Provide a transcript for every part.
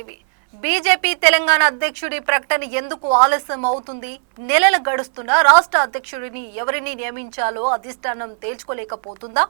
TV. BJP Telangana అధ్యక్షుడి ప్రకటన ఎందుకు ఆలస్యం అవుతుంది? నెలలు గడుస్తున్నా రాష్ట్ర అధ్యక్షుడిని ఎవరిని నియమించాలో అధిష్టానం తేల్చుకోలేకపోతుందా?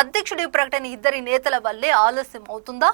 అధ్యక్షుడి ప్రకటన ఇద్దరి నేతల వల్లే ఆలస్యం అవుతుందా?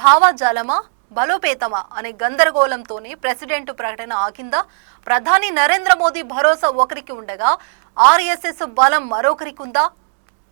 భావజాలమా బలోపేతమా అనే గందరగోళంతోనే ప్రెసిడెంట్ ప్రకటన ఆగిందా? ప్రధాని నరేంద్ర మోదీ భరోసా ఒకరికి ఉండగా ఆర్ఎస్ఎస్ బలం మరొకరికి ఉందా?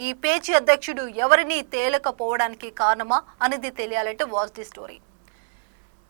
ఈ పేచి అధ్యక్షుడు ఎవరిని తేలకపోవడానికి కారణమా అనేది తెలియాలంటే వాచ్ ది స్టోరీ.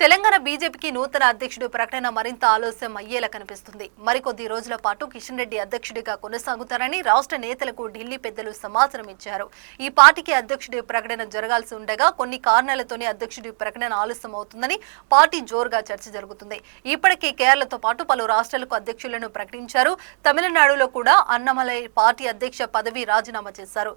తెలంగాణ బీజేపీకి నూతన అధ్యక్షుడి ప్రకటన మరింత ఆలస్యం అయ్యేలా కనిపిస్తుంది. మరికొద్ది రోజుల పాటు కిషన్ రెడ్డి అధ్యక్షుడిగా కొనసాగుతారని రాష్ట్ర నేతలకు ఢిల్లీ పెద్దలు సమాచారం ఇచ్చారు. ఈ పార్టీకి అధ్యక్షుడి ప్రకటన జరగాల్సి ఉండగా కొన్ని కారణాలతోనే అధ్యక్షుడి ప్రకటన ఆలస్యం అవుతుందని పార్టీ జోరుగా చర్చ జరుగుతుంది. ఇప్పటికే కేరళతో పాటు పలు రాష్ట్రాలకు అధ్యక్షులను ప్రకటించారు. తమిళనాడులో కూడా అన్నమలై పార్టీ అధ్యక్ష పదవి రాజీనామా చేశారు.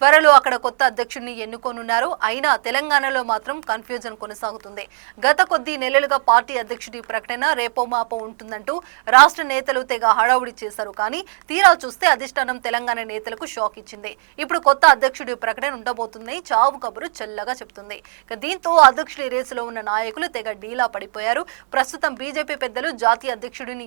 త్వరలో అక్కడ కొత్త అధ్యక్షుడిని ఎన్నుకోనున్నారు. అయినా తెలంగాణలో మాత్రం కన్ఫ్యూజన్ కొనసాగుతుంది. గత కొద్ది నెలలుగా పార్టీ అధ్యక్షుడి ప్రకటన రేపో మాపో ఉంటుందంటూ రాష్ట్ర నేతలు తెగ హడావుడి చేశారు. కానీ తీరా చూస్తే అధిష్టానం తెలంగాణ నేతలకు షాక్ ఇచ్చింది. ఇప్పుడు కొత్త అధ్యక్షుడి ప్రకటన ఉండబోతుందని చావు కబురు చల్లగా చెప్తుంది. దీంతో అధ్యక్షుడి రేసులో ఉన్న నాయకులు తెగ డీలా పడిపోయారు. ప్రస్తుతం బీజేపీ పెద్దలు జాతీయ అధ్యక్షుడిని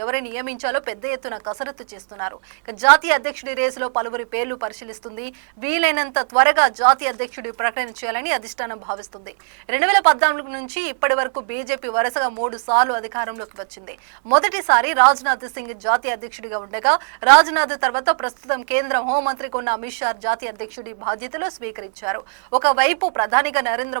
ఎవరిని నియమించాలో పెద్ద ఎత్తున కసరత్తు చేస్తున్నారు. జాతీయ అధ్యక్షుడి రేసులో పలువురి పేర్లు పరిశీలిస్తుంది. వీలైనంత త్వరగా జాతీయ అధ్యక్షుడి ప్రకటన చేయాలని అధిష్టానం భావిస్తుంది. 2014 నుంచి ఇప్పటి వరకు బీజేపీ వరుసగా 3 సార్లు అధికారంలోకి వచ్చింది. మొదటిసారి రాజ్నాథ్ సింగ్ జాతీయ అధ్యక్షుడిగా ఉండగా రాజ్నాథ్ తర్వాత ప్రస్తుతం కేంద్ర హోంమంత్రిగా ఉన్న అమిత్ షా జాతీయ అధ్యక్షుడి బాధ్యతలు స్వీకరించారు. ఒకవైపు ప్రధానిగా నరేంద్ర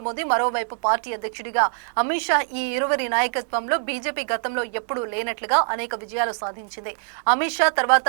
మోదీ, మరోవైపు పార్టీ అధ్యక్షుడిగా అమిత్ షా. ఈ ఇరువురి నాయకత్వంలో బీజేపీ గతంలో ఎప్పుడూ లేనట్లుగా అనేక విజయాలు సాధించింది. అమిత్ షా తర్వాత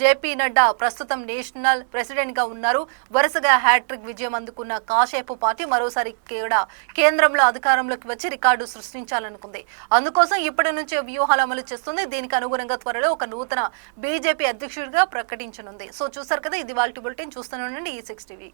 జేపీ నడ్డా ప్రస్తుతం నేషనల్ ప్రెసిడెంట్ గా ఉన్నారు. వరుసగా హ్యాట్రిక్ విజయం అందుకున్న కాషాయపు పార్టీ మరోసారి కూడా కేంద్రంలో అధికారంలోకి వచ్చి రికార్డు సృష్టించాలనుకుంది. అందుకోసం ఇప్పటి నుంచే వ్యూహాలు అమలు చేస్తుంది. దీనికి అనుగుణంగా త్వరలో ఒక నూతన బీజేపీ అధ్యక్షుడిగా ప్రకటించనుంది. సో చూసారు కదా, ఇది వాళ్ళ బులెటిన్. చూస్తూనే ఉండండి E6 టీవీ.